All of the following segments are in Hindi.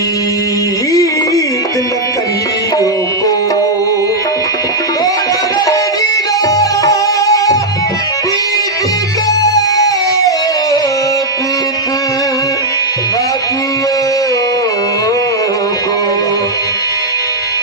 कृपीत न करियो को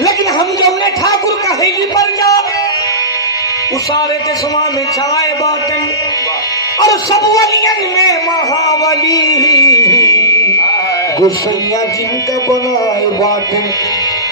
लेकिन हम जो हमने ठाकुर कहेली पर जा उसारे के समा में छाए बाटन और सब वलियन में महावली गुसैया जिनका बनाए बाटन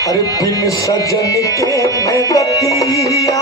हर बिन सजन के मैं रतिया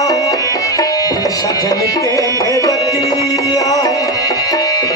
बिन सजन के मैं रतिया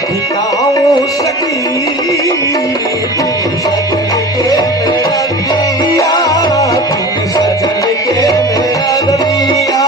बिताऊं सकी बिन सजन के मैं रतिया बिन सजन के मैं रतिया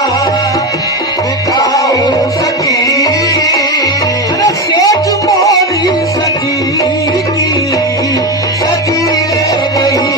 बिताऊं सकी अरे सेज मोरी सजी की सजी गई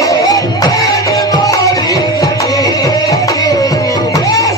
सेज मोरी सजी की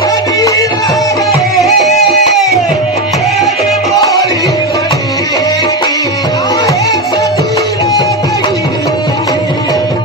सजी गई सेज मोरी सजी की सजी गई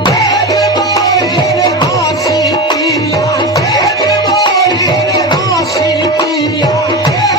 सेज मोरी आसी पिया सेज मोरी आसी पिया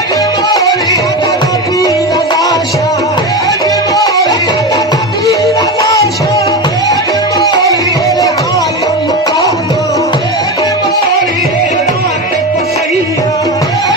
सेज मोरी रति रजाशा सेज मोरी रति रजाशा सेज मोरी आलम काना सेज मोरी रात पसैया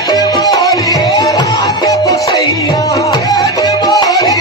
सेज मोरी रात पसैया सेज मोरी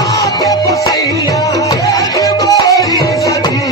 रात पसैया सेज मोरी सजी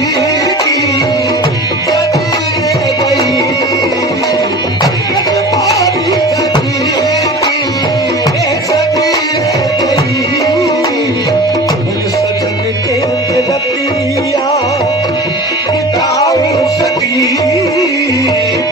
की सजी गई सेज मोरी सजी की सजी गई बिन सजन के रतिया बिताऊं सकी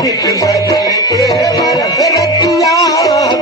बिन सजन के रतिया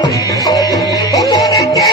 बिन सजन के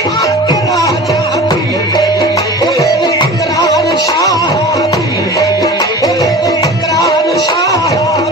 राजा बिन सजन के इकरार शाह बिन सजन के इकरार शाह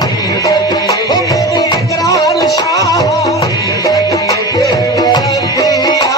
बिन सजन के इकरार शाह बिन सजन के रतिया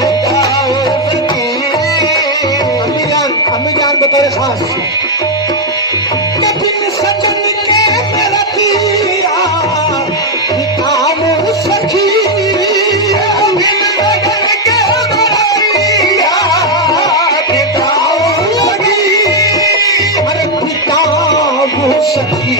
बिताऊं सकी अम्मी जान बतौर खास मैं बिन सजन के मेरा पिया बिताऊं सखी बिन सजन के मेरा पिया बिताऊं सखी अरे बिताऊं सखी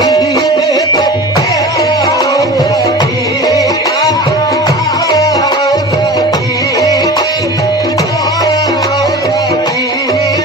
देखो बिताऊं सखी बिताऊं सखी बिताऊं सखी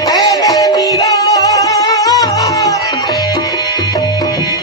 मेरे मीरा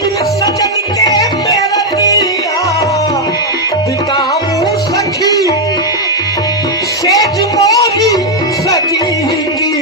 बिन सजन के मेरा पिया बिताऊं सखी सेज मोरी सजी की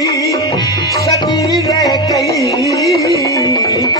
सजी रह गई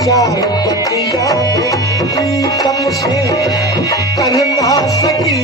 चार बतिया प्रीतम से करना सकी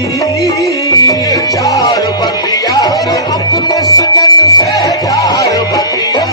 चार बतिया अपने सजन से चार बतिया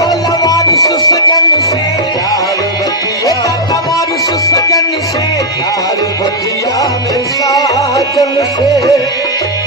वारिस सजन से चार बतिया वारिस सजन से चार बतिया में साजन से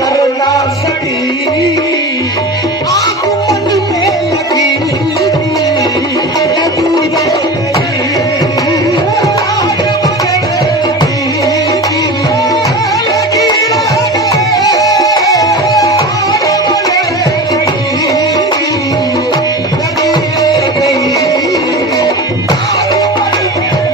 करना सकी आँख मन में लगी लगी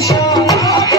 शाह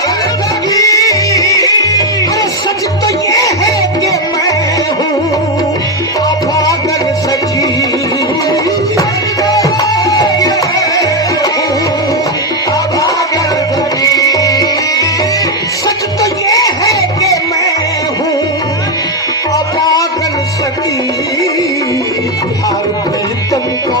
सकी प्यार प्रीतम का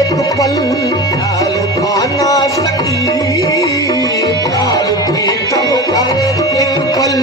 एक पल ख्याल पाना सकी प्यार प्रीतम का एक पल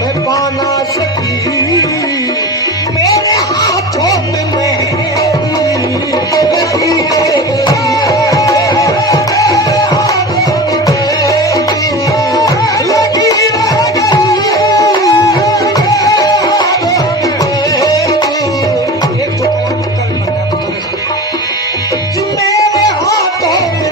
मैं पाना सकी मेरे हाथों में मेहंदी लगी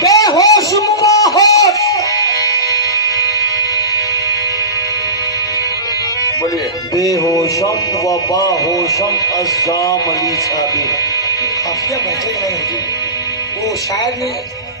बेहोश मुबाहोश बोलिए बेहोशम व बाहोशम अज़्ज़ाम अली साबिर काफिया बैठे गए हैं जी वो शायर ने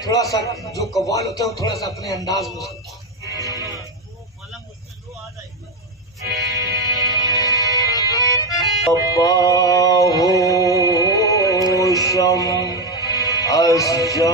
थोड़ा सा जो कव्वाल होता है वो थोड़ा सा अपने अंदाज में सुनता बाहोशम अज़्ज़ाम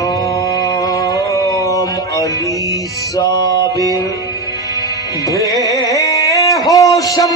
अली साबिर बेहोशम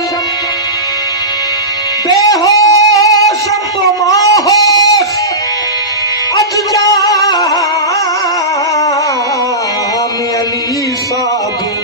बेहोशम तो माहोश अज़्ज़ाम अली साबिर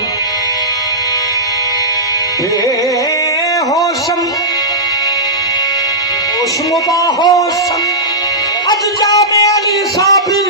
बेहोशम होशम बाहोशम अज़्ज़ाम अली साबिर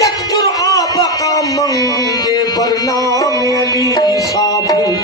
यकजुर आबका मंगे बरनाम अली साबिर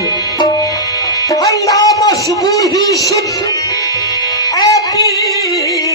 हंगामा सुबूही शुद ए पीर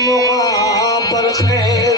मुगाबर खैर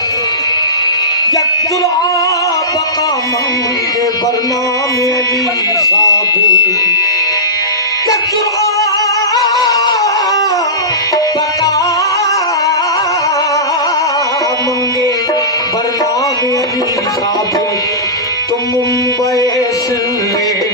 यकजुर आबका मंगे बरनाम अली साबिर यकजुर तुम मुंबई से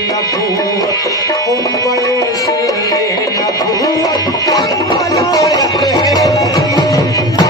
नबूवत मुंबई से नबूवत मलायक है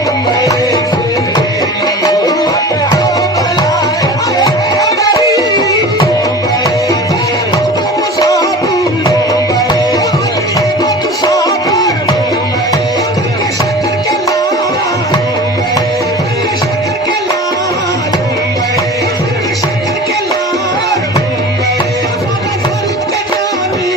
मुंबई से नबूवत मलायक है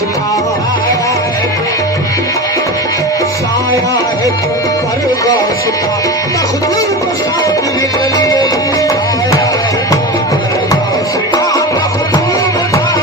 का साया है तू परगास का मखदूम साबिर गली आया है परगास का मखदूम साबिर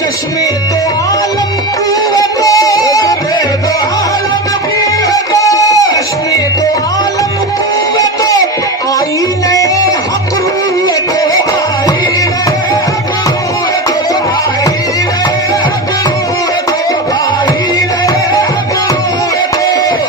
चश्मे तो आलम कुए को चश्मे तो आलम कुए को आई नए हक रूए को आई नए हक रूए को आई नए हक रूए को आई नए हक रूए को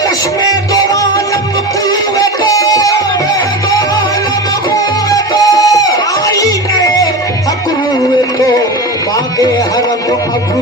चश्मे तो आलम कुए को आई नए हक रूए को बागे हरम अबरू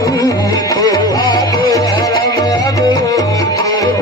को बागे हरम अबरू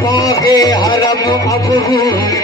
बागे हरम अबरू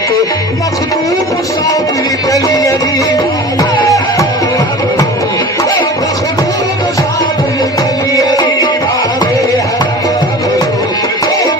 को मखदूम साबिर गलियरी मखदूम साबिर गलियरी बागे हरम अबरू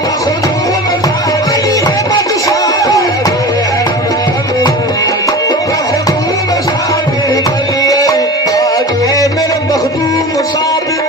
मखदूम साबिर मखदूम साबिर गलियरी बागे मेरे मखदूम साबिर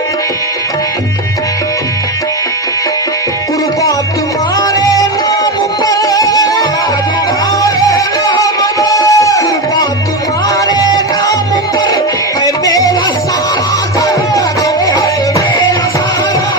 कुर्बा तुम्हारे नाम पर कुर्बा तुम्हारे नाम पर है मेरा सारा घर है मेरा सारा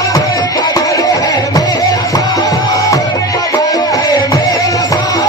घर है मेरा सारा है मेरा सारा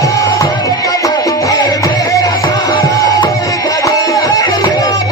है मेरा सारा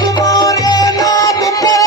तुम्हारे नाम पर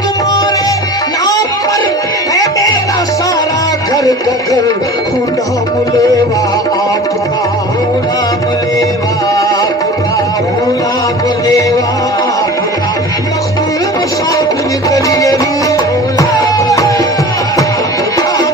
तुम्हारे नाम पर है मेरा सारा घर का घर नाम लेवा आपका नाम लेवा आपका नाम लेवा आपका मखदूम साबिर गलियरी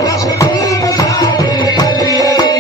मखदूम साबिर गलियरी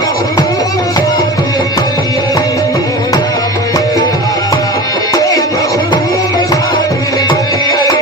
मखदूम साबिर गलियरी मखदूम साबिर गलियरी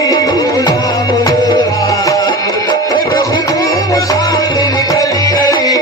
मखदूम साबिर गलियरी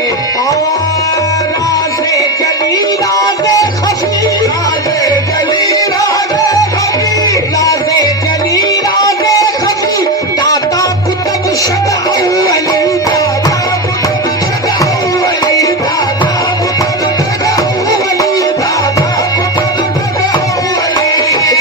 राज़े जली राज़े खफी राज़े जली राज़े खफी राज़े जली राज़े खफी दाता कुतुब शद अव्वली दाता कुतुब शद अव्वली दाता कुतुब शद अव्वली दाता कुतुब शद अव्वली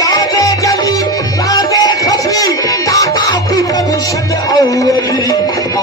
राज़े जली राज़े खफी दाता कुतुब शद अव्वली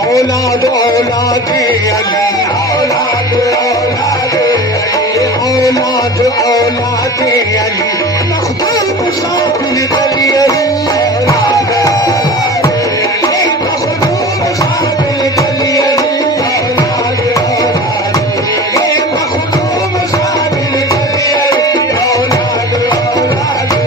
औलाद औलादे अली औलाद औलादे अली औलाद औलादे अली मखदूम साबिर गलियरी औलाद औलादे अली मखदूम साबिर गलियरी औलाद औलादे मखदूम साबिर गलियरी औलाद औलादे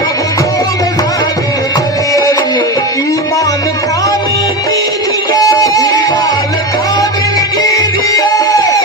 मखदूम साबिर गलियरी ईमान कामिल कीजिए ईमान कामिल कीजिए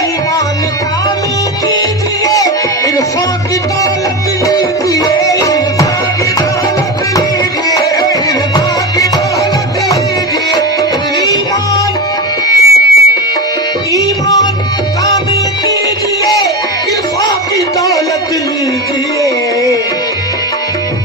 ईमान कामिल कीजिए इरफा की दौलत लीजिए इरफा की दौलत लीजिए इरफा की दौलत लीजिए ईमान ईमान कामिल कीजिए इरफा की दौलत लीजिए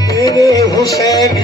मेरे हुसैन